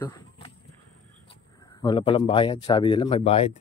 dito. Wala palang bayad. Sabi nila may bayad.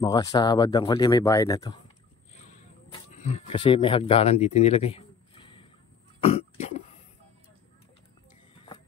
Baka sa bandang huli may bayad na to. Kasi may hagdanan dito nilagay.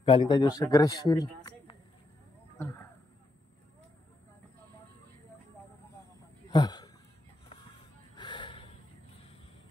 Galing tayo sa Grace Hill.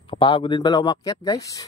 Kapagod din pala umakyat guys.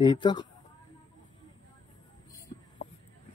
Dito.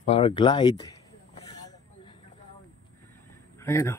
Paraglide. Ayan o.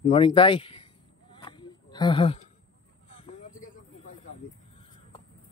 Good morning, Tay.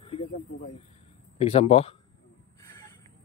Tigasan po kayo. Tigasan po?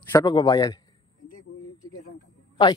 Saan pagbabayad? Hindi, kung tigasan ka po. Ay,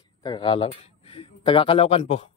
Taga-Caloocan po.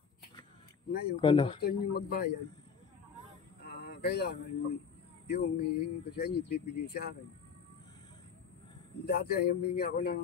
Ngayon, kung gusto nyo magbayad, kailangan yung hihingi ko sa inyo, bibigay sa akin. Dati humingi ako ng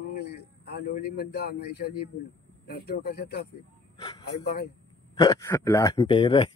500 nga 1,000 na. Nato ka sa taas eh. Ay ba kayo? Wala akong pera eh.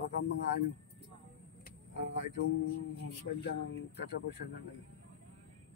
Baka mga itong bandang katapusan ng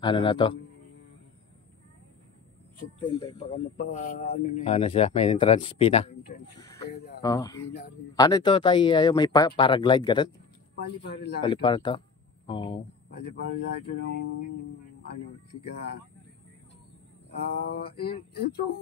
Ano na to? September, baka Ano siya? May entrance fee na. Oh. Ano ito tayo? May paraglide ka doon? Palipara lang. Palipara to? Oo. Palipara lang ito ng siga. Itong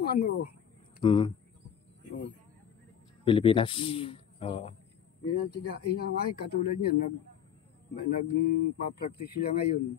Pilipinas? Oo. Ay, katulad niyan, nagpa-practice sila ngayon.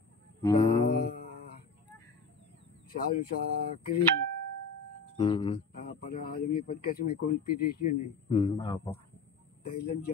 Sa Kirin. Para lumipad kasi may competition eh. Opo. Thailand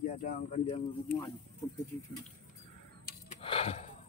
yata ang kanilang competition.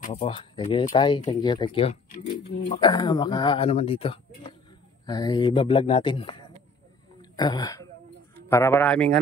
Opo. Sige tayo. Thank you. Maka ano man dito. Ay bablog natin. Para maraming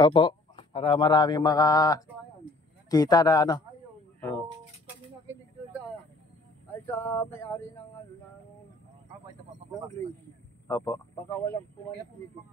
Opo. Para maraming makakita na Kami nakinig doon ay sa may-ari ng Grace. Opo. Baka walang pumayat dito.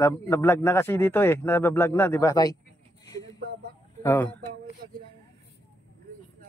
Na-vlog na kasi dito eh. Na-vlog na, di ba, Tay? Pinagbabawal kasi ng Grace na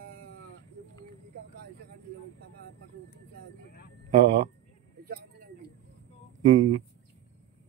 yung hindi kakain sa kanila magpapapasukin sa akin. Oo. Ay sa akin lang din.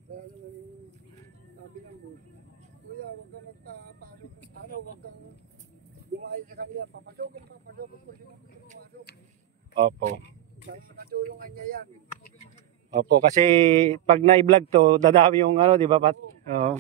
Kaya naman yung sabi ng boss, kuya, huwag kang magpapasok. Huwag kang gumayon sa kanila. Papasukin ko sila pumasok. Opo. Kaya makatulungan niya yan. Opo, kasi pag na-vlog to, dadami yung di ba, Pat? Oo.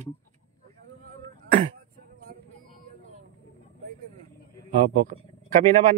Opo. Kami naman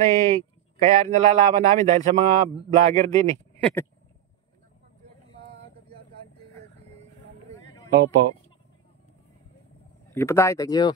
kaya rin nalalaman namin dahil sa mga vlogger din eh. Opo. Sige pa tayo, thank you.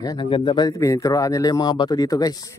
Ayan, ang ganda ba dito. Pininturoan nila yung mga bato dito guys.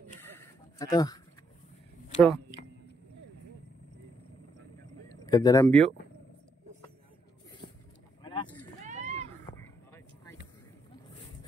Ito. Ganda ng view.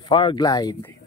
Paraglide.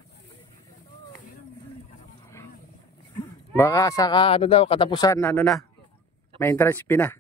Baka saka katapusan na. May entrance fee na.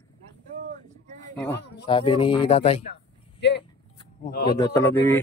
Oo, sabi ni tatay. Ganda talaga eh.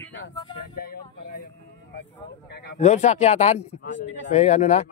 Doon sa akyatan. May na.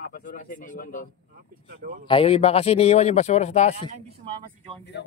Ay, yung iba kasi iniiwan yung basura sa taas. Hindi sumama si John dito.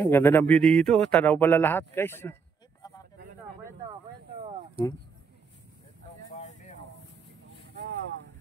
Ang ganda ng view dito. Tanaw pala lahat guys.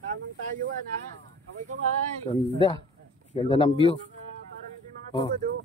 Tamang tayuan ha. Kamay. Ganda. Ganda ng view. Parang hindi mga pagod oh.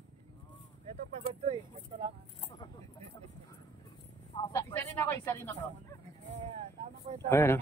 Ito pagod to eh. Isa rin ako. Tama ko ito. Ayan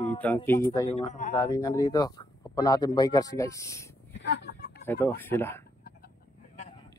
Kitang-kita yung daming dito. Kapag natin bikers guys. Ito sila.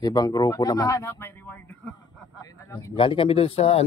Ibang grupo naman. Galing kami doon sa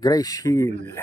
Grace Hill.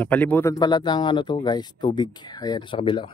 Napalibutan pala ng to guys, tubig. Ayan sa kabila.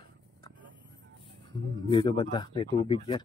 Dito banda, may tubig yan.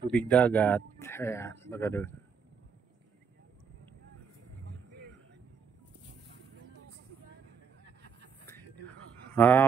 Tubig dagat. Ayan, baga doon.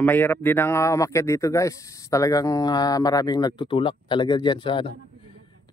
Mahirap din ang umakyat dito guys. Talagang maraming nagtutulak talaga diyan sa ano,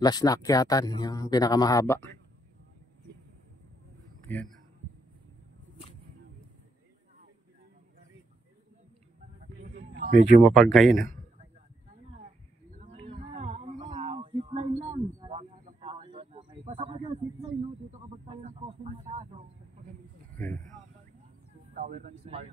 last na akyatan, yung pinakamahaba. Yan. Medyo mapag ngayon. Zipline lang. Pasok ko dyan, zipline, no? Dito kapag tayo ng coffin na taas, no? Tower ng smart.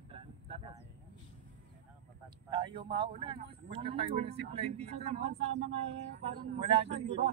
Tayo mauna, no? Punta tayo ng zipline dito, no? Sa mga parang wala din, di ba?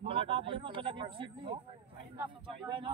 Mga cover mo talaga yung zipline. Diba, no?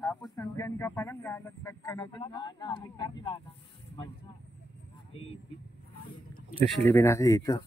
Tapos nandyan ka pa lang, lalagdag ka na dun, no? Ito silipin natin dito.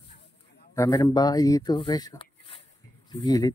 Dami ng bahay dito guys. Sa gilid.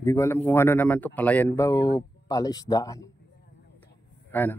Hindi ko alam kung ano naman to. Palayan ba o palaisdaan. Ano?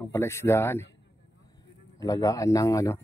Ang palaisdaan eh. Alagaan ng ano.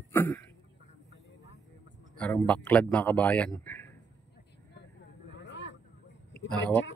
Parang baklad mga kabayan. Awak.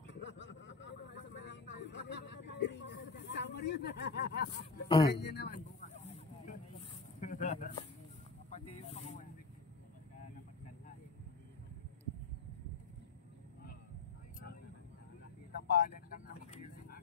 Tapalan lang ng pera.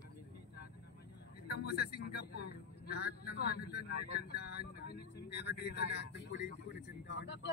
Ito mo sa Singapore, lahat ng ano doon nagandaan na. Pero dito lahat ng politiko nagandaan pa.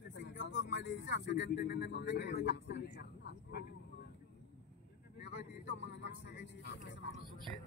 Sa Singapore, Malaysia, ang gaganda na nanulang yung luxury. Pero dito, mga luxury dito sa mga bulit.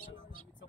Silang dito,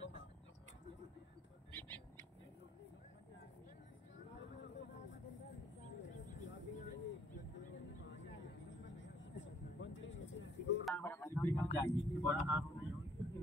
kahirapan na mga.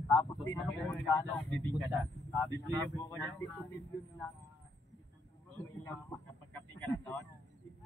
Tapos din ako kung gaano bibig ka na. Bibili po ko ng 50 million lang. Kapag-kapi ka na doon.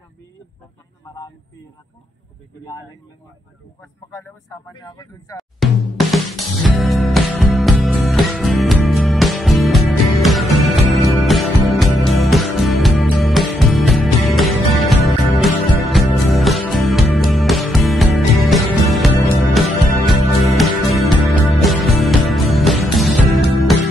Sabihin, maraming pera to. Galing lang yung Bukas makalawa, sama na ako dun sa